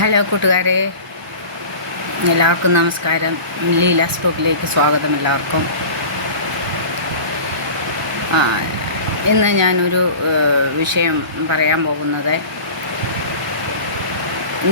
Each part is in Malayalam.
ഹലോ കൂട്ടുകാരെ, എല്ലാവർക്കും നമസ്കാരം. ലീല സ്റ്റോക്കിലേക്ക് സ്വാഗതം എല്ലാവർക്കും. ഇന്ന് ഞാനൊരു വിഷയം പറയാൻ പോകുന്നത്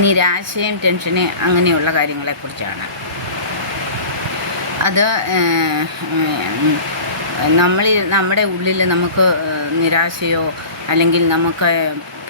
നിരാശയും ടെൻഷന് അങ്ങനെയുള്ള കാര്യങ്ങളെക്കുറിച്ചാണ്. അത് നമ്മുടെ ഉള്ളിൽ നമുക്ക് നിരാശയോ അല്ലെങ്കിൽ നമുക്ക്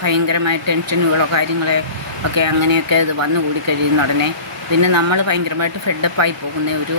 ഭയങ്കരമായ ടെൻഷനുകളോ കാര്യങ്ങളെ ഒക്കെ അങ്ങനെയൊക്കെ ഇത് വന്നുകൂടി കഴിയുന്ന ഉടനെ പിന്നെ നമ്മൾ ഭയങ്കരമായിട്ട് ഫെഡപ്പായി പോകുന്ന ഒരു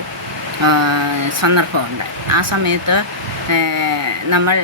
സന്ദർഭമുണ്ട്. ആ സമയത്ത് നമ്മൾ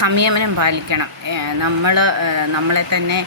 സംയമനം പാലിക്കണം. നമ്മളെ തന്നെ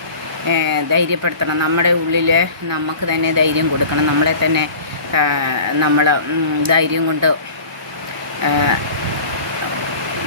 ധൈര്യപ്പെടുത്തണം. നമ്മുടെ ഉള്ളിൽ നമുക്ക് തന്നെ ധൈര്യം കൊടുക്കണം. നമ്മളെ തന്നെ നമ്മൾ ധൈര്യം കൊണ്ട്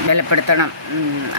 ബലപ്പെടുത്തണം.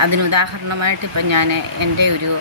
അതിനുദാഹരണമായിട്ട് ഇപ്പം ഞാൻ എൻ്റെ ഒരു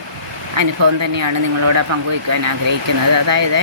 അനുഭവം തന്നെയാണ് നിങ്ങളോട് പങ്കുവയ്ക്കാൻ ആഗ്രഹിക്കുന്നത്. അതായത്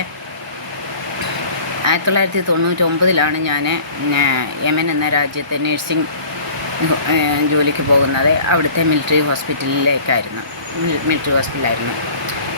1999 ഞാൻ യമൻ എന്ന രാജ്യത്തെ നഴ്സിംഗ് ജോലിക്ക് പോകുന്നത്. അവിടുത്തെ മിലിറ്ററി ഹോസ്പിറ്റലിലായിരുന്നു.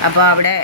അപ്പോൾ അവിടെ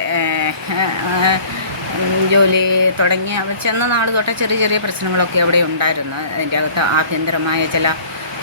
ജോലി തുടങ്ങി ചെന്ന നാൾ തൊട്ട് ചെറിയ ചെറിയ പ്രശ്നങ്ങളൊക്കെ അവിടെ ഉണ്ടായിരുന്നു. അതിൻ്റെ അകത്ത് ആഭ്യന്തരമായ ചില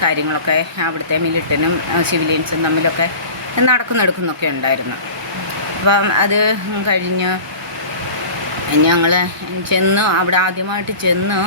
കാര്യങ്ങളൊക്കെ അവിടുത്തെ മിലിറ്ററിനും സിവിലിയൻസും തമ്മിലൊക്കെ നടക്കുന്നൊക്കെ ഉണ്ടായിരുന്നു. അപ്പം അത് കഴിഞ്ഞ് ഞങ്ങൾ അവിടെ ആദ്യമായിട്ട് ചെന്ന്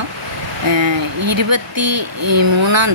23-ാം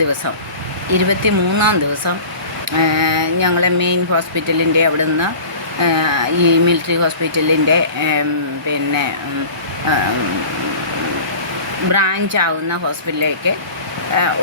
ദിവസം ഞങ്ങളെ മെയിൻ ഹോസ്പിറ്റലിൻ്റെ അവിടെ നിന്ന് ഈ മിലിറ്ററി ഹോസ്പിറ്റലിൻ്റെ പിന്നെ ബ്രാഞ്ച് ആവുന്ന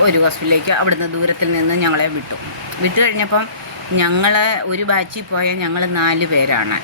ഒരു ഹോസ്പിറ്റലിലേക്ക് അവിടുന്ന് ദൂരത്തിൽ നിന്ന് ഞങ്ങളെ വിട്ടു കഴിഞ്ഞപ്പം ഞങ്ങൾ ഒരു ബാച്ചിൽ പോയ ഞങ്ങൾ 4 പേരാണ്.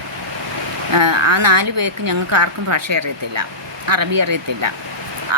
ആ 4 പേർക്ക് ഞങ്ങൾക്ക് ആർക്കും ഭാഷ അറിയത്തില്ല, അറബി അറിയത്തില്ല,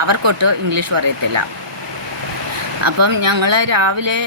അവർക്കൊട്ട് ഇംഗ്ലീഷും അറിയത്തില്ല. അപ്പം ഞങ്ങൾ രാവിലെ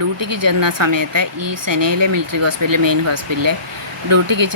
ഡ്യൂട്ടിക്ക് ചെന്ന സമയത്ത് ഈ സെനയിലെ മിലിറ്ററി ഹോസ്പിറ്റൽ മെയിൻ ഹോസ്പിറ്റലിലെ ഡ്യൂട്ടിക്ക്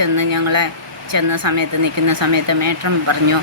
ചെന്ന സമയത്ത് നിൽക്കുന്ന സമയത്ത് മേട്രം പറഞ്ഞു,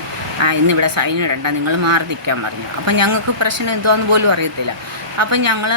ഇന്നിവിടെ സൈൻ ഇടണ്ട, നിങ്ങൾ മാറി നിൽക്കാൻ പറഞ്ഞു. അപ്പം ഞങ്ങൾക്ക് പ്രശ്നം എന്തോന്ന് പോലും അറിയത്തില്ല. അപ്പം ഞങ്ങൾ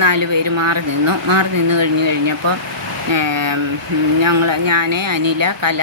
4 പേര് മാറി നിന്ന് കഴിഞ്ഞപ്പോൾ ഞാൻ, അനില, കല,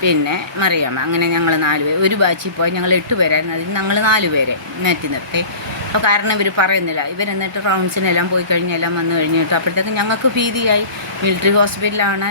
പിന്നെ മറിയാമ്മ, അങ്ങനെ ഞങ്ങൾ 4 പേര് ഒരു ബാച്ചിൽ പോയി. ഞങ്ങൾ 8 പേരായിരുന്നു. അതിൽ ഞങ്ങൾ 4 പേരെ മാറ്റി നിർത്തി. അപ്പോൾ കാരണം ഇവർ പറയുന്നില്ല. ഇവരെന്നിട്ട് റൗണ്ട്സിനെല്ലാം പോയി കഴിഞ്ഞെല്ലാം വന്നു കഴിഞ്ഞിട്ട് അപ്പോഴത്തേക്ക് ഞങ്ങൾക്ക് ഭീതിയായി. മിലിറ്ററി ഹോസ്പിറ്റലാണ്.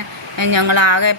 ഞങ്ങളവിടെ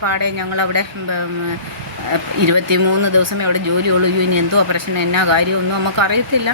23 ദിവസമേ അവിടെ ജോലിയുള്ളൂ. ഇനി എന്തോ പ്രശ്നം, എന്നാ കാര്യമൊന്നും നമുക്കറിയത്തില്ല.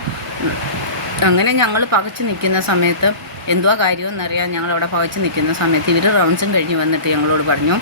അങ്ങനെ ഞങ്ങൾ പകച്ച് നിൽക്കുന്ന സമയത്ത് എന്തുവാ കാര്യമെന്നറിയാം. ഞങ്ങളവിടെ പകച്ച് നിൽക്കുന്ന സമയത്ത് ഇവർ റൗണ്ട്സും കഴിഞ്ഞ് വന്നിട്ട് ഞങ്ങളോട് പറഞ്ഞു,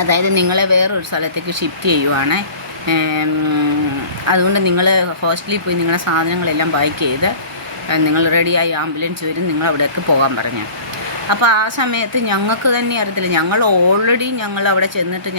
അതായത് നിങ്ങളെ വേറൊരു സ്ഥലത്തേക്ക് ഷിഫ്റ്റ് ചെയ്യുവാണ്, അതുകൊണ്ട് നിങ്ങൾ ഹോസ്റ്റലിൽ പോയി നിങ്ങളെ സാധനങ്ങളെല്ലാം പാക്ക് ചെയ്ത് നിങ്ങൾ റെഡിയായി ആംബുലൻസ് വരും, നിങ്ങൾ അവിടേക്ക് പോകാൻ പറഞ്ഞു. അപ്പോൾ ആ സമയത്ത് ഞങ്ങൾക്ക് തന്നെ അറിയത്തില്ല. ഞങ്ങൾ അവിടെ ചെന്നിട്ട്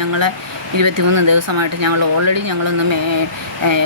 23 ദിവസമായിട്ട് ഞങ്ങളൊന്നും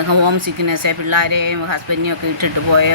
ഹോം സിക്നെസ്, പിള്ളേരെയും ഹസ്ബൻഡിനെയും ഒക്കെ ഇട്ടിട്ട് പോയ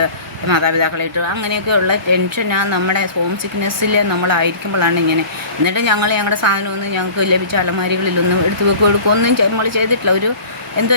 മാതാപിതാക്കളെ ഇട്ട് അങ്ങനെയൊക്കെയുള്ള ടെൻഷനാണ്. നമ്മുടെ ഹോം സിക്നെസ്സിൽ നമ്മളായിരിക്കുമ്പോഴാണ് ഇങ്ങനെ. എന്നിട്ട് ഞങ്ങളുടെ സാധനമൊന്നും ഞങ്ങൾക്ക് ലഭിച്ച അലമാരികളിലൊന്നും എടുത്തു വെക്കുകയൊന്നും നമ്മൾ ചെയ്തിട്ടില്ല. എന്തോ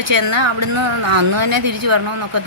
അവിടുന്ന് അന്ന് തന്നെ തിരിച്ചു വരണമെന്നൊക്കെ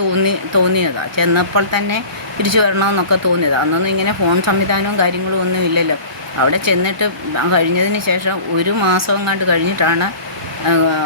തോന്നിയതാണ്. ചെന്നപ്പോൾ തന്നെ തിരിച്ചു വരണമെന്നൊക്കെ തോന്നിയതാണ്. അന്നൊന്നും ഇങ്ങനെ ഫോൺ സംവിധാനവും കാര്യങ്ങളും ഒന്നും ഇല്ലല്ലോ. അവിടെ ചെന്നിട്ട് കഴിഞ്ഞതിന് ശേഷം 1 മാസം കണ്ട് കഴിഞ്ഞിട്ടാണ്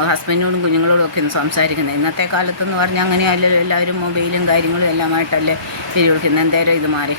ഹസ്ബൻഡിനോടും കുഞ്ഞുങ്ങളോടും ഒക്കെ ഒന്ന് സംസാരിക്കുന്നത്. ഇന്നത്തെ കാലത്തെന്ന് പറഞ്ഞാൽ അങ്ങനെയല്ലല്ലോ. എല്ലാവരും മൊബൈലും കാര്യങ്ങളും എല്ലാമായിട്ടല്ലേ തിരികൊടുക്കുന്നത്. എന്തേരം ഇത് മാറി.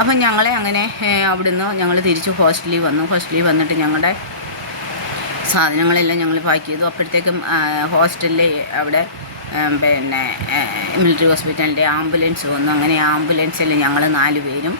അപ്പം ഞങ്ങളെ അങ്ങനെ അവിടുന്ന് ഞങ്ങൾ തിരിച്ച് ഹോസ്റ്റലിൽ വന്നിട്ട് ഞങ്ങളുടെ സാധനങ്ങളെല്ലാം ഞങ്ങൾ പാക്ക് ചെയ്തു. അപ്പോഴത്തേക്കും ഹോസ്റ്റലിൽ അവിടെ പിന്നെ മിലിറ്ററി ഹോസ്പിറ്റലിൻ്റെ ആംബുലൻസ് വന്നു. അങ്ങനെ ആംബുലൻസിൽ ഞങ്ങൾ 4 പേരും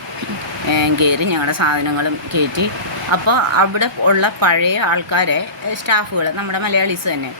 കയറി ഞങ്ങളുടെ സാധനങ്ങളും കയറ്റി. അപ്പോൾ അവിടെ ഉള്ള പഴയ ആൾക്കാരെ, സ്റ്റാഫുകൾ, നമ്മുടെ മലയാളീസ് തന്നെ,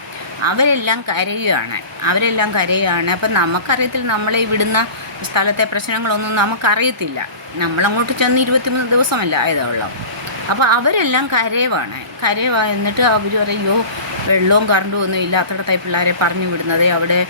അവരെല്ലാം കരയുകയാണ്. അപ്പം നമുക്കറിയത്തില്ല. നമ്മളെ ഇവിടുന്ന സ്ഥലത്തെ പ്രശ്നങ്ങളൊന്നും നമുക്കറിയത്തില്ല. നമ്മളങ്ങോട്ട് ചെന്ന് 23 ദിവസമല്ല ആയതുള്ളൂ. അപ്പോൾ അവരെല്ലാം കരയുവാണ്. എന്നിട്ട് അവർ പറയോ, വെള്ളവും കറണ്ടും ഒന്നും ഇല്ലാത്തടത്തായി പിള്ളേരെ പറഞ്ഞു വിടുന്നത്. അവിടെ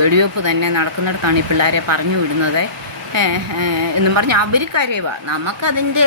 വെടിവെപ്പ് തന്നെ നടക്കുന്നിടത്താണ് ഈ പിള്ളേരെ പറഞ്ഞു വിടുന്നത് എന്നും പറഞ്ഞ് അവർ കരയുക. നമുക്കതിൻ്റെ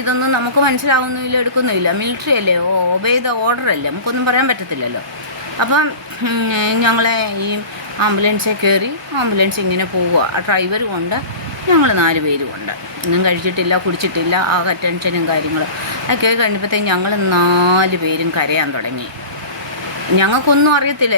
ഇതൊന്നും നമുക്ക് മനസ്സിലാവുന്നില്ല, എടുക്കുന്നുമില്ല. മിലിറ്ററി അല്ലേ, ഒബേ ദ ഓർഡർ അല്ലേ, നമുക്കൊന്നും പറയാൻ പറ്റത്തില്ലല്ലോ. അപ്പം ഞങ്ങളെ ഈ ആംബുലൻസിൽ കയറി ആംബുലൻസ് ഇങ്ങനെ പോവുക. ആ ഡ്രൈവറും ഉണ്ട്, ഞങ്ങൾ 4 പേരും ഉണ്ട്. ഒന്നും കഴിച്ചിട്ടില്ല, കുടിച്ചിട്ടില്ല, ആകെ ടെൻഷനും കാര്യങ്ങളും. അത് കേൾക്കി കഴിഞ്ഞപ്പോഴത്തേക്കും ഞങ്ങൾ 4 പേരും കരയാൻ തുടങ്ങി. ഞങ്ങൾക്കൊന്നും അറിയത്തില്ല.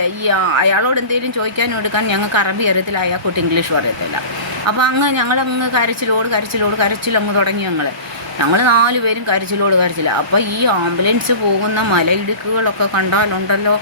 അയാളോട് എന്തെങ്കിലും ചോദിക്കാനും എടുക്കാൻ ഞങ്ങൾക്ക് അറബി അറിയത്തില്ല, അയാൾക്കൊട്ട് ഇംഗ്ലീഷും അറിയത്തില്ല. അപ്പോൾ ഞങ്ങളങ്ങ് കരച്ചിലങ്ങ് തുടങ്ങി. ഞങ്ങൾ 4 പേരും കരച്ചില്ല. അപ്പോൾ ഈ ആംബുലൻസ് പോകുന്ന മലയിടുക്കുകളൊക്കെ കണ്ടാലുണ്ടല്ലോ,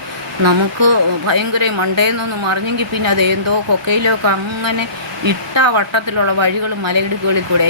നമുക്ക് ഭയങ്കര മണ്ടേന്നൊന്ന് മറിഞ്ഞെങ്കിൽ പിന്നെ അതെന്തോ കൊക്കയിലൊക്കെ അങ്ങനെ ഇട്ട വട്ടത്തിലുള്ള വഴികളും മലയിടുക്കുകളിൽ കൂടെ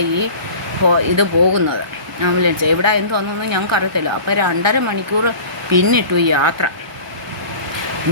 ഇത് പോകുന്നത് ആംബുലൻസ്. എവിടെ എന്തോന്നൊന്നും ഞങ്ങൾക്ക് അറിയത്തില്ല. അപ്പോൾ 2.5 മണിക്കൂർ പിന്നിട്ടു ഈ യാത്ര.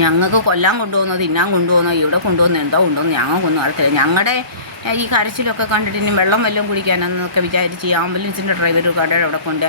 ഞങ്ങൾക്ക് കൊല്ലാൻ കൊണ്ടുപോകുന്നോ തിന്നാൻ കൊണ്ടുപോകുന്നോ ഇവിടെ കൊണ്ടുപോകുന്നോ എന്തോ കൊണ്ടുപോകുന്നു ഞങ്ങൾക്കൊന്നും അറിയത്തില്ല. ഞങ്ങളുടെ ഈ കരച്ചിലൊക്കെ കണ്ടിട്ട് ഇനി വെള്ളം വല്ലതും കുടിക്കാനെന്നൊക്കെ വിചാരിച്ച് ഈ ആംബുലൻസിൻ്റെ ഡ്രൈവർ കടയുടെ അവിടെ കൊണ്ട്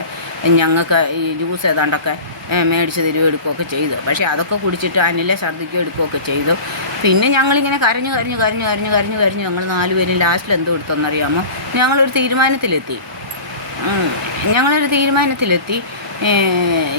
ഞങ്ങൾക്ക് ഈ ജ്യൂസ് ഏതാണ്ടൊക്കെ മേടിച്ച് തരുകയോ എടുക്കുകയൊക്കെ ചെയ്തു. പക്ഷേ അതൊക്കെ കുടിച്ചിട്ട് അനിലെ ഛർദ്ദിക്കുകയോ എടുക്കുകയൊക്കെ ചെയ്തു. പിന്നെ ഞങ്ങളിങ്ങനെ കരഞ്ഞ് ഞങ്ങൾ 4 പേരും ലാസ്റ്റിൽ എന്തോ എടുത്തെന്നറിയാമോ, ഞങ്ങളൊരു തീരുമാനത്തിലെത്തി.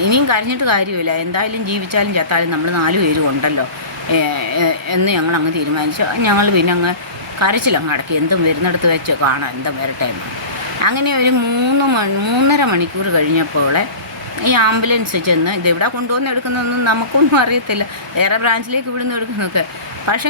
ഇനിയും കരഞ്ഞിട്ട് കാര്യമില്ല, എന്തായാലും ജീവിച്ചാലും ചത്താലും നമ്മൾ 4 പേരും ഉണ്ടല്ലോ എന്ന് ഞങ്ങളങ്ങ് തീരുമാനിച്ചു. ഞങ്ങൾ പിന്നെ അങ്ങ് കരച്ചിലങ്ങ് അടക്കി. എന്തും വരുന്നിടത്ത് വെച്ച് കാണാം, എന്തും വരട്ടെ എന്ന്. അങ്ങനെ ഒരു 3.5 മണിക്കൂർ കഴിഞ്ഞപ്പോൾ ഈ ആംബുലൻസ് ചെന്ന് ഇതെവിടെ കൊണ്ടുവന്ന് എടുക്കുന്നതൊന്നും നമുക്കൊന്നും അറിയത്തില്ല, വേറെ ബ്രാഞ്ചിലേക്ക് ഇവിടുന്ന് എടുക്കുന്നതൊക്കെ. പക്ഷേ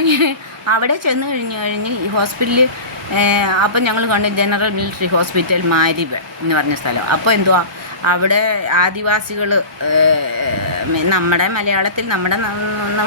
അവിടെ ചെന്ന് കഴിഞ്ഞ് ഈ ഹോസ്പിറ്റലിൽ അപ്പം ഞങ്ങൾ കണ്ട് ജനറൽ മിലിറ്ററി ഹോസ്പിറ്റൽ മാരിബ് എന്ന് പറഞ്ഞ സ്ഥലം. അപ്പോൾ എന്തുവാ അവിടെ ആദിവാസികൾ, നമ്മുടെ മലയാളത്തിൽ നമ്മുടെ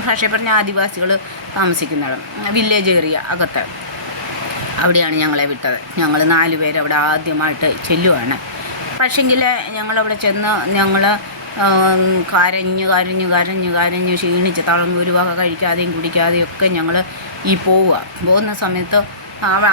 ഭാഷ പറഞ്ഞ ആദിവാസികൾ താമസിക്കുന്നിടം, വില്ലേജ് ഏരിയ അകത്ത്, അവിടെയാണ് ഞങ്ങളെ വിട്ടത്. ഞങ്ങൾ 4 പേര് അവിടെ ആദ്യമായിട്ട് ചെല്ലുവാണ്. പക്ഷെങ്കിൽ ഞങ്ങളവിടെ ചെന്ന് ഞങ്ങൾ കരഞ്ഞ് ക്ഷീണിച്ച് തളർന്ന് ഒരു വക കഴിക്കാതെയും കുടിക്കാതെയും ഒക്കെ ഞങ്ങൾ പോകുന്ന സമയത്ത്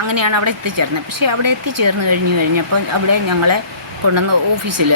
അങ്ങനെയാണ് അവിടെ എത്തിച്ചേർന്നത്. പക്ഷേ അവിടെ എത്തിച്ചേർന്ന് കഴിഞ്ഞപ്പോൾ അവിടെ ഞങ്ങളെ കൊണ്ടുവന്ന്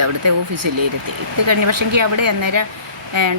അവിടുത്തെ ഓഫീസിൽ എത്തിക്കഴിഞ്ഞു. പക്ഷേങ്കിൽ അവിടെ അന്നേരം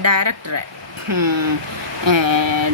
ഡയറക്ടറെ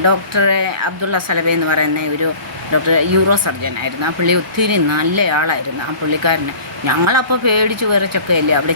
ഡോക്ടർ അബ്ദുള്ള സലബെ എന്ന് പറയുന്ന ഒരു ഡോക്ടർ യൂറോ സർജൻ ആയിരുന്നു. ആ പുള്ളി ഒത്തിരി നല്ല ആളായിരുന്നു. ആ പുള്ളിക്കാരനെ ഞങ്ങളപ്പോൾ പേടിച്ച് വിറച്ചൊക്കെ അല്ലേ അവിടെ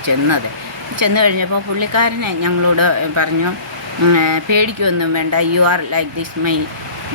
ചെന്ന് കഴിഞ്ഞപ്പോൾ പുള്ളിക്കാരനെ ഞങ്ങളോട് പറഞ്ഞു, പേടിക്കൊന്നും വേണ്ട, you are like this my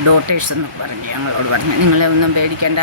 daughters എന്ന് ഞങ്ങളോട് പറഞ്ഞു. നിങ്ങളൊന്നും പേടിക്കേണ്ട,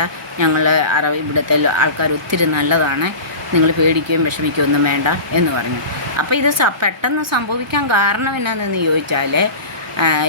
ഇവിടുത്തെ ആൾക്കാർ ഒത്തിരി നല്ലതാണ്, നിങ്ങൾ പേടിക്കുകയും വിഷമിക്കുകയൊന്നും വേണ്ട എന്ന് പറഞ്ഞു. അപ്പോൾ ഇത് പെട്ടെന്ന് സംഭവിക്കാൻ കാരണം എന്നാണെന്ന് ചോദിച്ചാൽ,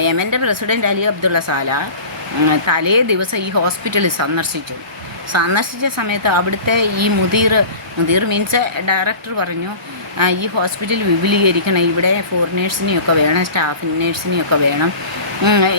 യമൻ്റെ പ്രസിഡൻറ്റ് അലി അബ്ദുള്ള സാല തലേ ദിവസം ഈ ഹോസ്പിറ്റലിൽ സന്ദർശിച്ച സമയത്ത് അവിടുത്തെ ഈ മുദീർ മീൻസ് ഡയറക്ടർ പറഞ്ഞു, ഈ ഹോസ്പിറ്റൽ വിപുലീകരിക്കണം, ഇവിടെ ഫോറിനേഴ്സിനെയൊക്കെ വേണം, സ്റ്റാഫ് നേഴ്സിനെയൊക്കെ വേണം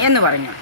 എന്ന് പറഞ്ഞു.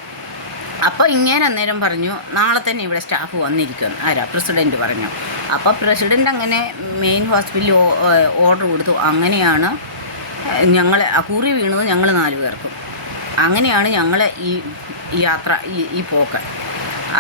അപ്പോൾ അന്നേരം പറഞ്ഞു, നാളെ തന്നെ ഇവിടെ സ്റ്റാഫ് വന്നിരിക്കും. പ്രസിഡൻറ്റ് പറഞ്ഞു. അപ്പോൾ പ്രസിഡൻ്റ് അങ്ങനെ മെയിൻ ഹോസ്പിറ്റലിൽ ഓർഡർ കൊടുത്തു. അങ്ങനെയാണ് കുറി വീണത് ഞങ്ങൾ 4 പേർക്കും. അങ്ങനെയാണ് ഞങ്ങൾ ഈ യാത്ര ഈ പോക്ക്.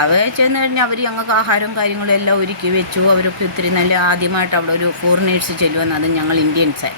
അവിടെ ചെന്ന് കഴിഞ്ഞാൽ അവർ ഞങ്ങൾക്ക് ആഹാരവും കാര്യങ്ങളും എല്ലാം ഒരുക്കി വെച്ചു. അവരൊക്കെ ഒത്തിരി നല്ല, ആദ്യമായിട്ട് അവിടെ ഒരു ഫോറിനേഴ്സ് ചെല്ലുമെന്ന്, അത് ഞങ്ങൾ ഇന്ത്യൻസ്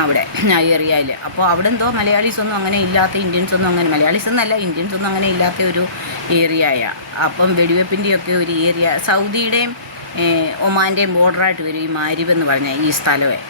അവിടെ ഏരിയയിൽ. അപ്പോൾ അവിടെ എന്തോ മലയാളീസൊന്നും അങ്ങനെ ഇല്ലാത്ത, ഇന്ത്യൻസൊന്നും അങ്ങനെ ഇല്ലാത്ത ഒരു ഏരിയയാണ്. അപ്പം വെടിവെപ്പിൻ്റെയൊക്കെ ഒരു ഏരിയ, സൗദിയുടെയും ഒമാൻ്റെയും ബോർഡറായിട്ട് വരും ഈ മാരിബ് എന്ന് പറഞ്ഞ ഈ സ്ഥലമേ.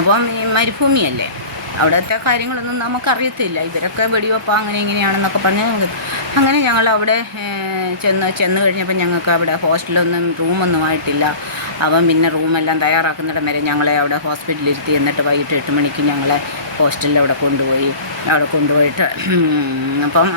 അപ്പം ഈ മരുഭൂമിയല്ലേ, അവിടുത്തെ കാര്യങ്ങളൊന്നും നമുക്കറിയത്തില്ല. ഇവരൊക്കെ വെടിവെപ്പ് അങ്ങനെ ഇങ്ങനെയാണെന്നൊക്കെ പറഞ്ഞ് അങ്ങനെ ഞങ്ങൾ അവിടെ ചെന്ന് കഴിഞ്ഞപ്പോൾ ഞങ്ങൾക്ക് അവിടെ ഹോസ്റ്റലൊന്നും റൂമൊന്നും ആയിട്ടില്ല. അവൻ പിന്നെ റൂമെല്ലാം തയ്യാറാക്കുന്നിടം വരെ ഞങ്ങളെ അവിടെ ഹോസ്പിറ്റലിരുത്തി. എന്നിട്ട് വൈകിട്ട് 8 മണിക്ക് ഞങ്ങളെ ഹോസ്റ്റലിൽ അവിടെ കൊണ്ടുപോയിട്ട് അപ്പം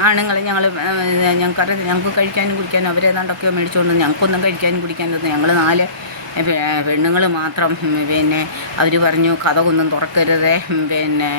ഞങ്ങൾക്ക് കഴിക്കാനും കുടിക്കാനും അവരേതാണ്ടൊക്കെയോ മേടിച്ചുകൊണ്ട്, ഞങ്ങൾക്കൊന്നും കഴിക്കാനും കുടിക്കാനും ഞങ്ങൾ 4 പെണ്ണുങ്ങൾ മാത്രം. പിന്നെ അവർ പറഞ്ഞു, കഥകൊന്നും തുറക്കരുതേ, പിന്നെ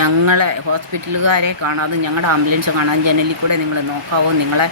ഞങ്ങളെ ഹോസ്പിറ്റലുകാരെ കാണാതെ, ഞങ്ങളുടെ ആംബുലൻസ് കാണാൻ ജനലിൽ കൂടെ നിങ്ങൾ നോക്കാവോ, നിങ്ങളെ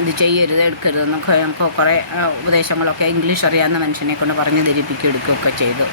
ഇത് ചെയ്യരുത്, എടുക്കരുതെന്നൊക്കെ ഞങ്ങൾക്ക് കുറേ ഉപദേശങ്ങളൊക്കെ ഇംഗ്ലീഷ് അറിയാവുന്ന മനുഷ്യനെ കൊണ്ട് പറഞ്ഞ് ധരിപ്പിക്കുക എടുക്കുകയൊക്കെ ചെയ്തു.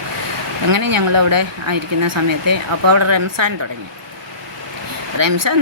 അങ്ങനെ ഞങ്ങളവിടെ ആയിരിക്കുന്ന സമയത്ത് അപ്പോൾ അവിടെ റംസാൻ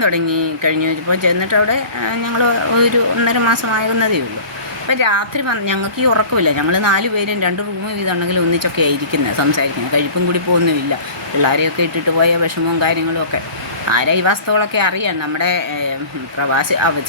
തുടങ്ങി കഴിഞ്ഞപ്പോൾ ചെന്നിട്ട് അവിടെ ഞങ്ങൾ ഒരു 1.5 മാസമാകുന്നതേ ഉള്ളൂ. അപ്പോൾ രാത്രി ഞങ്ങൾക്ക് ഈ ഉറക്കമില്ല. ഞങ്ങൾ 4 പേരും 2 റൂം വീതമുണ്ടെങ്കിൽ ഒന്നിച്ചൊക്കെ ആയിരിക്കുന്നത്, സംസാരിക്കുന്നത്, കഴിപ്പും കൂടി പോകുന്നുമില്ല. പിള്ളേരെയൊക്കെ ഇട്ടിട്ട് പോയ വിഷമവും കാര്യങ്ങളും ഒക്കെ ഈ അവസ്ഥകളൊക്കെ അറിയാം. നമ്മുടെ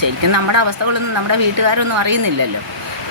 ശരിക്കും നമ്മുടെ അവസ്ഥകളൊന്നും നമ്മുടെ വീട്ടുകാരൊന്നും അറിയുന്നില്ലല്ലോ.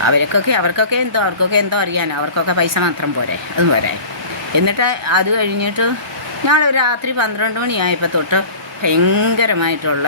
അവർക്കൊക്കെ എന്തോ അറിയാൻ, അവർക്കൊക്കെ പൈസ മാത്രം പോരെ, അതും പോരെ. എന്നിട്ട് അത് കഴിഞ്ഞിട്ട് ഞങ്ങൾ രാത്രി 12 മണിയായപ്പോൾ തൊട്ട് ഭയങ്കരമായിട്ടുള്ള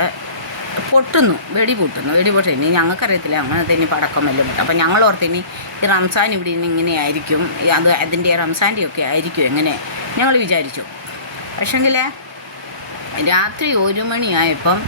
വെടി പൊട്ടുന്നു. ഇനി ഞങ്ങൾക്കറിയത്തില്ല അങ്ങനത്തെ ഇനി പടക്കം വല്ലതും പൊട്ടും. അപ്പം ഞങ്ങൾ ഓർത്തിനി ഈ റംസാൻ ഇവിടെ ഇനി ഇങ്ങനെ ആയിരിക്കും, അതിൻ്റെ റംസാൻ്റെ ഒക്കെ ആയിരിക്കും എങ്ങനെ ഞങ്ങൾ വിചാരിച്ചു. പക്ഷെങ്കിൽ രാത്രി 1 മണിയായപ്പം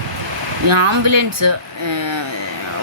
ഈ ആംബുലൻസ്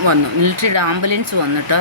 വന്നു, മിലിറ്ററിയുടെ ആംബുലൻസ് വന്നിട്ട്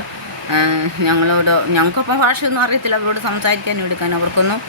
ഞങ്ങൾക്കപ്പം ഭാഷയൊന്നും അറിയത്തില്ല, അവരോട് സംസാരിക്കാനും എടുക്കാനും, അവർക്കൊന്നും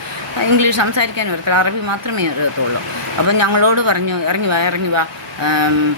ഇംഗ്ലീഷ് സംസാരിക്കാനും അറിയത്തില്ല, അറബി മാത്രമേ അറിയത്തുള്ളൂ. അപ്പം ഞങ്ങളോട് പറഞ്ഞു ഇറങ്ങി വാ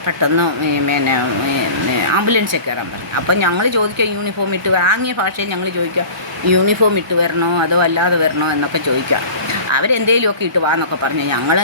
പെട്ടെന്ന് പിന്നെ ആംബുലൻസിൽ കയറാൻ പറഞ്ഞു. അപ്പം ഞങ്ങൾ ചോദിക്കുക യൂണിഫോം ഇട്ട് വാങ്ങിയ ഭാഷയിൽ ഞങ്ങൾ ചോദിക്കുക യൂണിഫോം ഇട്ട് വരണോ അതോ അല്ലാതെ വരണോ എന്നൊക്കെ ചോദിക്കുക. അവരെന്തേലുമൊക്കെ ഇട്ട് വാ എന്നൊക്കെ പറഞ്ഞു. ഞങ്ങൾ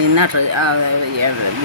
നിന്ന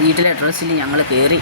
വീട്ടിലെ ഡ്രസ്സിൽ ഞങ്ങൾ കയറി.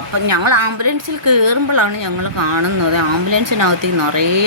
അപ്പം ഞങ്ങൾ ആംബുലൻസിൽ കയറുമ്പോഴാണ് ഞങ്ങൾ കാണുന്നത് ആംബുലൻസിനകത്ത് നിറയെ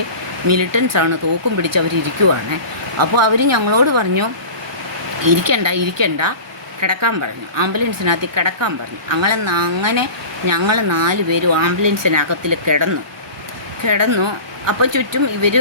മിലിറ്റൻസാണ്, തോക്കും പിടിച്ച് അവരിയ്ക്കുവാണ്. അപ്പോൾ അവർ ഞങ്ങളോട് പറഞ്ഞു ഇരിക്കണ്ട കിടക്കാൻ പറഞ്ഞു, ആംബുലൻസിനകത്ത് കിടക്കാൻ പറഞ്ഞു. അങ്ങനെ ഞങ്ങൾ 4 പേരും ആംബുലൻസിനകത്തിൽ കിടന്നു. അപ്പോൾ ചുറ്റും ഇവർ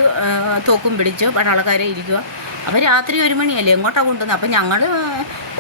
തോക്കും പിടിച്ച് പട്ടാളക്കാരെ ഇരിക്കുക. അപ്പോൾ രാത്രി 1 മണിയല്ലേ, എങ്ങോട്ടാണ് കൊണ്ടുവന്നത്? അപ്പം ഞങ്ങൾ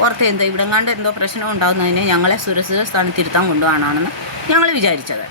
ഓർത്ത് എന്തോ ഇവിടെ കണ്ട് എന്തോ പ്രശ്നം ഉണ്ടാകുന്നതിന് ഞങ്ങളെ സുരക്ഷിത സ്ഥാനത്ത് ഇരുത്താൻ കൊണ്ടുപോകാനാണെന്ന് ഞങ്ങൾ വിചാരിച്ചത്.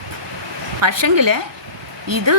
പക്ഷെങ്കിൽ ഇത്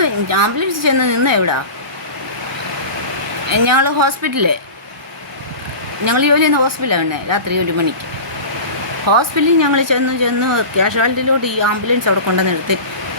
ആംബുലൻസ് ചെന്ന് നിന്ന് എവിടാ, ഞങ്ങൾ ഞങ്ങൾ ജോലി ചെയ്യുന്ന ഹോസ്പിറ്റലാണ്. രാത്രി 1 മണിക്ക് ഹോസ്പിറ്റലിൽ ഞങ്ങൾ ചെന്ന് ക്യാഷ്വാലിറ്റിയിലോട്ട് ഈ ആംബുലൻസ് അവിടെ കൊണ്ടുവന്നെടുത്ത്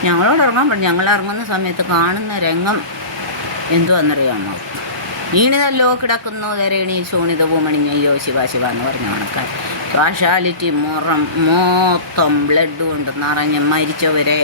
ഞങ്ങളോട് ഇറങ്ങാൻ പറഞ്ഞു. ഞങ്ങൾ ഇറങ്ങുന്ന സമയത്ത് കാണുന്ന രംഗം എന്തുവാണെന്നറിയാമോ? ഈണിതല്ലോ കിടക്കുന്നു ധരണി ശോണിതവും അണിഞ്ഞയ്യോ ശിവ എന്ന് പറഞ്ഞ കണക്കാർ. ക്യാഷ്വാലിറ്റി മൊത്തം ബ്ലഡ് കൊണ്ട് നിറഞ്ഞ് മരിച്ചവരെ,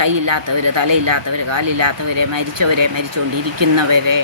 കൈയില്ലാത്തവർ, തലയില്ലാത്തവർ, കാലില്ലാത്തവരെ, മരിച്ചുകൊണ്ടിരിക്കുന്നവരെ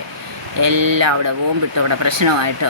എല്ലാം അവിടെ ബോംബിട്ട് അവിടെ പ്രശ്നമായിട്ട്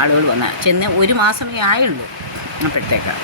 ആളുകൾ ചെന്ന് 1 മാസമേ ആയുള്ളൂ അപ്പോഴത്തേക്ക്.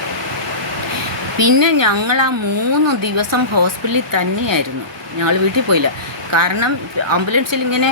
പിന്നെ ഞങ്ങൾ ആ 3 ദിവസം ഹോസ്പിറ്റലിൽ തന്നെയായിരുന്നു, ഞങ്ങൾ വീട്ടിൽ പോയില്ല. കാരണം ആംബുലൻസിൽ ഇങ്ങനെ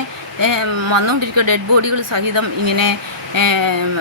വന്നുകൊണ്ടിരിക്കുക, ഡെഡ് ബോഡികൾ സഹിതം ഇങ്ങനെ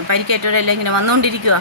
പരിക്കേറ്റവരെല്ലാം ഇങ്ങനെ വന്നുകൊണ്ടിരിക്കുക.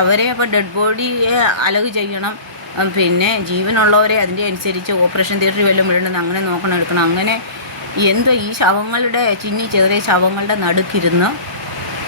അവരെ അപ്പോൾ ഡെഡ് ബോഡിയെ അലഗ് ചെയ്യണം, പിന്നെ ജീവനുള്ളവരെ അതിൻ്റെ അനുസരിച്ച് ഓപ്പറേഷൻ തിയേറ്ററിൽ വല്ലതും വിടണം, അങ്ങനെ നോക്കണം എടുക്കണം. അങ്ങനെ എന്തോ ഈ ശവങ്ങളുടെ ചെറിയ ശവങ്ങളുടെ നടുക്കിരുന്ന്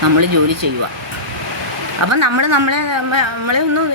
നമ്മൾ ജോലി ചെയ്യുക. അപ്പം നമ്മളെ ഒന്നും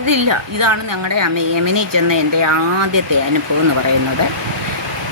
ഇതില്ല. ഇതാണ് ഞങ്ങളുടെ യമനിൽ ചെന്ന എൻ്റെ ആദ്യത്തെ അനുഭവം എന്ന് പറയുന്നത്.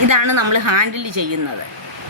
ഇതാണ് നമ്മൾ ഹാൻഡിൽ ചെയ്യുന്നത്.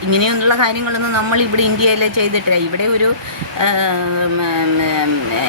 ഇങ്ങനെയൊന്നുള്ള കാര്യങ്ങളൊന്നും നമ്മൾ ഇവിടെ ഇന്ത്യയിൽ ചെയ്തിട്ടില്ല. ഇവിടെ ഒരു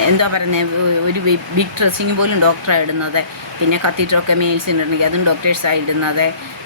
എന്താ പറയുന്നത്, ഒരു ബിഗ് ഡ്രസ്സിങ് പോലും ഡോക്ടറാണ് ഇടുന്നത്. പിന്നെ കത്തീഡ്രലൊക്കെ മെയിൽസിനുണ്ടെങ്കിൽ അതും ഡോക്ടേഴ്സാണ് ഇടുന്നത്.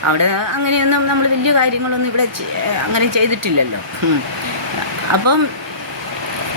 അവിടെ അങ്ങനെയൊന്നും നമ്മൾ വലിയ കാര്യങ്ങളൊന്നും ഇവിടെ അങ്ങനെ ചെയ്തിട്ടില്ലല്ലോ. അപ്പം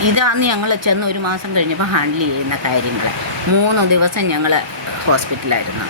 ഇതാണ് ഞങ്ങൾ ചെന്ന് 1 മാസം കഴിഞ്ഞപ്പോൾ ഹാൻഡിൽ ചെയ്യുന്ന കാര്യങ്ങൾ. 3 ദിവസം ഞങ്ങൾ ഹോസ്പിറ്റലായിരുന്നു.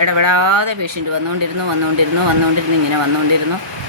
ഇടപെടാതെ പേഷ്യൻ്റ് വന്നുകൊണ്ടിരുന്നു.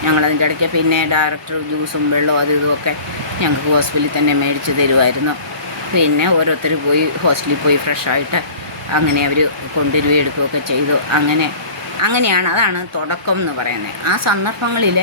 ഞങ്ങളതിൻ്റെ ഇടയ്ക്ക് പിന്നെ ഡയറക്ടർ ജ്യൂസും വെള്ളവും അതും ഇതുമൊക്കെ ഞങ്ങൾക്ക് ഹോസ്പിറ്റലിൽ തന്നെ മേടിച്ച് തരുമായിരുന്നു. പിന്നെ ഓരോരുത്തർ പോയി ഹോസ്റ്റലിൽ പോയി ഫ്രഷായിട്ട് അങ്ങനെ അവർ കൊണ്ടുവരികയും എടുക്കുകയൊക്കെ ചെയ്തു. അങ്ങനെയാണ്, അതാണ് തുടക്കം എന്ന് പറയുന്നത്. ആ സന്ദർഭങ്ങളിൽ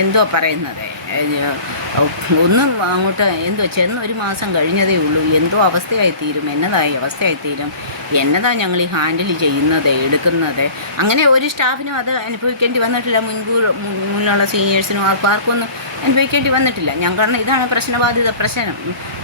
എന്തോ പറയുന്നത്, ഒന്നും അങ്ങോട്ട് ചെന്ന് 1 മാസം കഴിഞ്ഞതേ ഉള്ളൂ. എന്തോ അവസ്ഥയായിത്തീരും, എന്നതാ ഞങ്ങൾ ഈ ഹാൻഡിൽ ചെയ്യുന്നത്, എടുക്കുന്നത്. അങ്ങനെ ഒരു സ്റ്റാഫിനും അത് അനുഭവിക്കേണ്ടി വന്നിട്ടില്ല. മുന്നിലുള്ള സീനിയേഴ്സിനും ആർക്കും അനുഭവിക്കേണ്ടി വന്നിട്ടില്ല. കാരണം ഇതാണ് പ്രശ്നബാധിത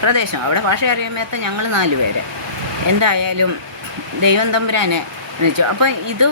പ്രദേശം. അവിടെ ഭാഷ അറിയാൻ മേത്ത ഞങ്ങൾ 4 പേര്. എന്തായാലും ദൈവം തമ്പുരാനെ വെച്ചു. ഇത്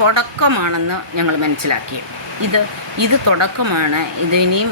തുടക്കമാണെന്ന് ഞങ്ങൾ മനസ്സിലാക്കി. ഇത് തുടക്കമാണ്. ഇനിയും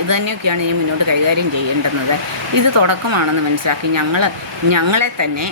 ഇത് തന്നെയൊക്കെയാണ് ഇനി മുന്നോട്ട് കൈകാര്യം ചെയ്യേണ്ടുന്നത്. ഇത് തുടക്കമാണെന്ന് മനസ്സിലാക്കി ഞങ്ങളെ തന്നെ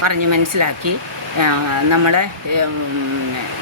പറഞ്ഞ് മനസ്സിലാക്കി നമ്മളെ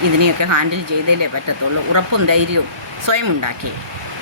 ഇതിനെയൊക്കെ ഹാൻഡിൽ ചെയ്തേ പറ്റത്തുള്ളൂ. ഉറപ്പും ധൈര്യവും സ്വയം ഉണ്ടാക്കി.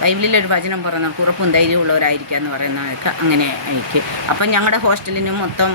ബൈബിളിലൊരു വചനം പറഞ്ഞ ഉറപ്പും ധൈര്യമുള്ളവരായിരിക്കുക എന്ന് പറയുന്നതൊക്കെ അങ്ങനെ എനിക്ക്. അപ്പം ഞങ്ങളുടെ ഹോസ്റ്റലിന് മൊത്തം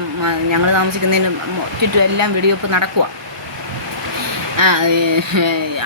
ഞങ്ങൾ താമസിക്കുന്നതിന് ചുറ്റും എല്ലാം വെടിവെപ്പ് നടക്കുക.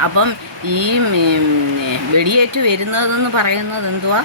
അപ്പം ഈ വെടിയേറ്റ് വരുന്നതെന്ന് പറയുന്നത് എന്തുവാ,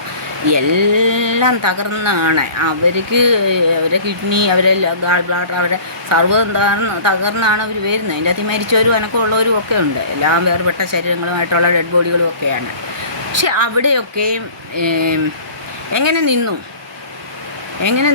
എല്ലാം തകർന്നാണ്. അവരുടെ കിഡ്നി, അവരെ ഗാൾ ബ്ലാഡർ, അവരുടെ സർവ്വം തകർന്നാണ് അവർ വരുന്നത്. അതിൻ്റെ അകത്ത് മരിച്ചവരും അനക്കമുള്ളവരും ഒക്കെ ഉണ്ട്. എല്ലാം വേർപെട്ട ശരീരങ്ങളുമായിട്ടുള്ള ഡെഡ് ബോഡികളും ഒക്കെയാണ്. പക്ഷെ അവിടെയൊക്കെ എങ്ങനെ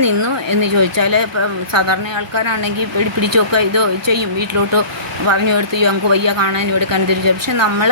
നിന്നു എന്ന് ചോദിച്ചാൽ, ഇപ്പം സാധാരണ ആൾക്കാരാണെങ്കിൽ പിടിച്ചൊക്കെ ഇത് ചെയ്യും, വീട്ടിലോട്ട് പറഞ്ഞു എടുത്ത് ഞങ്ങൾക്ക് വയ്യ കാണാനും എടുക്കാൻ തിരിച്ചു. പക്ഷെ നമ്മൾ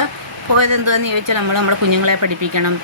പോയത് എന്തുവാന്ന് ചോദിച്ചാൽ നമ്മൾ നമ്മുടെ കുഞ്ഞുങ്ങളെ പഠിപ്പിക്കണം,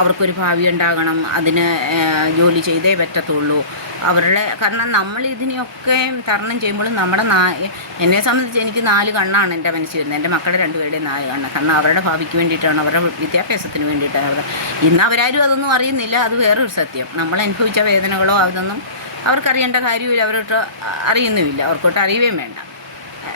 അവർക്കൊരു ഭാവി ഉണ്ടാകണം, അതിന് ജോലി ചെയ്തേ പറ്റത്തുള്ളൂ അവരുടെ. കാരണം നമ്മൾ ഇതിനെയൊക്കെ തരണം ചെയ്യുമ്പോഴും നമ്മുടെ എന്നെ സംബന്ധിച്ച് എനിക്ക് 4 കണ്ണാണ് എൻ്റെ മനസ്സിൽ വരുന്നത്, എൻ്റെ മക്കളുടെ 2 പേരുടെയും 4 കണ്ണ്. കാരണം അവരുടെ ഭാവിക്ക് വേണ്ടിയിട്ടാണ്, അവരുടെ വിദ്യാഭ്യാസത്തിന് വേണ്ടിയിട്ടാണ്. ഇന്ന് അവരാരും അതൊന്നും അറിയുന്നില്ല, അത് വേറൊരു സത്യം. നമ്മൾ അനുഭവിച്ച വേദനകളോ അതൊന്നും അവർക്കറിയേണ്ട കാര്യമില്ല, അവരോട്ട് അറിയുന്നുമില്ല, അവർക്കൊട്ട് അറിയുകയും വേണ്ട.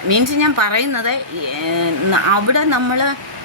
മീൻസ് ഞാൻ പറയുന്നത് അവിടെ നമ്മൾ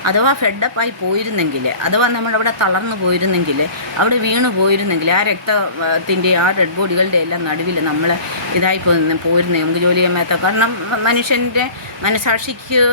അഥവാ ഫെഡപ്പായി പോയിരുന്നെങ്കിൽ, അഥവാ നമ്മളവിടെ തളർന്നു പോയിരുന്നെങ്കിൽ, അവിടെ വീണു പോയിരുന്നെങ്കിൽ, ആ രക്തത്തിൻ്റെ ആ ഡെഡ് ബോഡികളുടെ എല്ലാം നടുവിൽ നമ്മൾ ഇതായി പോയിരുന്നെങ്കിൽ നമുക്ക് ജോലി ചെയ്യാൻ പറ്റാത്ത. കാരണം മനുഷ്യൻ്റെ മനസാക്ഷിക്ക്,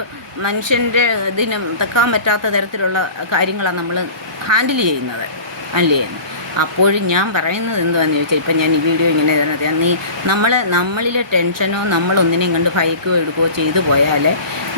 മനുഷ്യൻ്റെ ഇതിന് തക്കാൻ പറ്റാത്ത തരത്തിലുള്ള കാര്യങ്ങളാണ് നമ്മൾ ഹാൻഡിൽ ചെയ്യുന്നത്. അപ്പോഴും ഞാൻ പറയുന്നത് എന്താണെന്ന് ചോദിച്ചാൽ, ഇപ്പം ഞാൻ ഈ വീഡിയോ ഇങ്ങനെ നീ നമ്മളിലെ ടെൻഷനോ നമ്മളൊന്നിനെയും കണ്ട് ഭയക്കുകയോ എടുക്കുകയോ ചെയ്തു പോയാൽ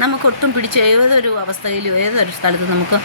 നമുക്കൊട്ടും ഏതൊരു അവസ്ഥയിലും ഏതൊരു സ്ഥലത്തും നമുക്ക്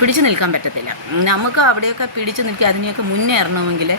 പിടിച്ചു നിൽക്കാൻ പറ്റത്തില്ല. നമുക്ക് അവിടെയൊക്കെ പിടിച്ചു നിൽക്കുക, അതിനെയൊക്കെ മുന്നേറണമെങ്കിൽ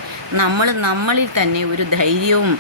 നമ്മളിൽ തന്നെ ഒരു ധൈര്യവും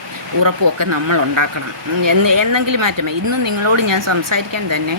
ഉറപ്പും ഒക്കെ നമ്മൾ ഉണ്ടാക്കണം. എന്നെങ്കിലും മാറ്റമേ. ഇന്നും നിങ്ങളോട് ഞാൻ സംസാരിക്കാൻ തന്നെ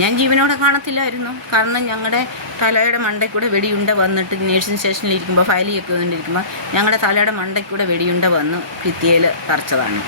ഞാൻ ജീവനോടെ കാണത്തില്ലായിരുന്നു. കാരണം ഞങ്ങളുടെ തലയുടെ മണ്ടയ്ക്കൂടെ വെടിയുണ്ട വന്നിട്ട് നേഴ്സിംഗ് സ്റ്റേഷനിൽ ഇരിക്കുമ്പോൾ ഫയൽ ചെയ്തുകൊണ്ടിരിക്കുമ്പോൾ ഞങ്ങളുടെ തലയുടെ മണ്ടയ്ക്കൂടെ വെടിയുണ്ട വന്ന് ഭിത്തിയിൽ തറച്ചതാണ്.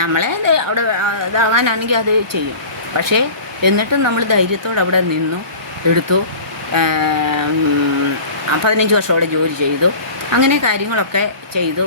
നമ്മളെ അവിടെ ഇതാകാനാണെങ്കിൽ അത് ചെയ്യും. പക്ഷേ എന്നിട്ടും നമ്മൾ ധൈര്യത്തോടെ അവിടെ നിന്നു, എടുത്തു. 15 വർഷത്തോടെ ജോലി ചെയ്തു. അങ്ങനെ കാര്യങ്ങളൊക്കെ ചെയ്തു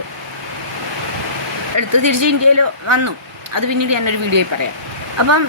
എടുത്ത് തിരിച്ച് ഇന്ത്യയിൽ വന്നു. അത് പിന്നീട് ഞാനൊരു വീഡിയോയിൽ പറയാം. അപ്പം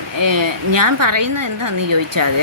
ഞാൻ പറയുന്നത് എന്താണെന്ന് ചോദിച്ചാൽ,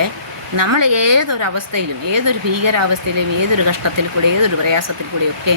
നമ്മൾ ഏതൊരവസ്ഥയിലും, ഏതൊരു ഭീകരാവസ്ഥയിലും, ഏതൊരു കഷ്ടത്തിൽ കൂടെ, ഏതൊരു പ്രയാസത്തിൽ കൂടെയൊക്കെ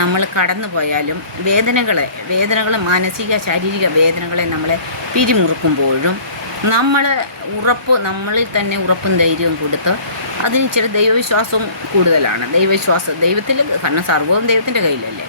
നമ്മൾ കടന്നു പോയാലും വേദനകൾ മാനസിക ശാരീരിക വേദനകളെ നമ്മളെ പിരിമുറുക്കുമ്പോഴും നമ്മളിൽ തന്നെ ഉറപ്പും ധൈര്യവും കൊടുത്ത് അതിന് ഇച്ചിരി ദൈവവിശ്വാസവും കൂടുതലാണ്. ദൈവത്തിൽ, കാരണം സർവ്വവും ദൈവത്തിൻ്റെ കയ്യിലല്ലേ,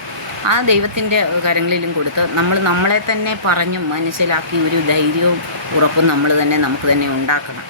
ആ ദൈവത്തിൻ്റെ കരങ്ങളിലും കൊടുത്ത് നമ്മളെ തന്നെ പറഞ്ഞ് മനസ്സിലാക്കി ഒരു ധൈര്യവും ഉറപ്പും നമുക്ക് തന്നെ ഉണ്ടാക്കണം.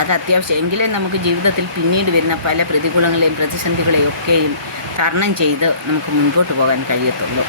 അത് അത്യാവശ്യം. എങ്കിലേ നമുക്ക് ജീവിതത്തിൽ പിന്നീട് വരുന്ന പല പ്രതികൂലങ്ങളെയും പ്രതിസന്ധികളെയും ഒക്കെയും തരണം ചെയ്ത് നമുക്ക് മുൻപോട്ട് പോകാൻ കഴിയത്തുള്ളൂ.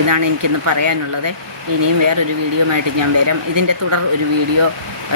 ഇതാണ് എനിക്കിന്ന് പറയാനുള്ളത്. ഇനിയും വേറൊരു വീഡിയോയുമായിട്ട് ഞാൻ വരാം. ഇതിൻ്റെ തുടർ ഒരു വീഡിയോ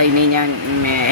ഇനി ഞാൻ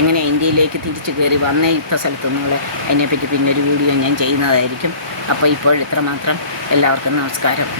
എങ്ങനെ ഇന്ത്യയിലേക്ക് തിരിച്ചു കയറി വന്ന യുദ്ധസ്ഥലത്ത് നിന്നുള്ള അതിനെപ്പറ്റി പിന്നൊരു വീഡിയോ ഞാൻ ചെയ്യുന്നതായിരിക്കും. അപ്പോൾ ഇപ്പോൾ ഇത്രമാത്രം. എല്ലാവർക്കും നമസ്കാരം.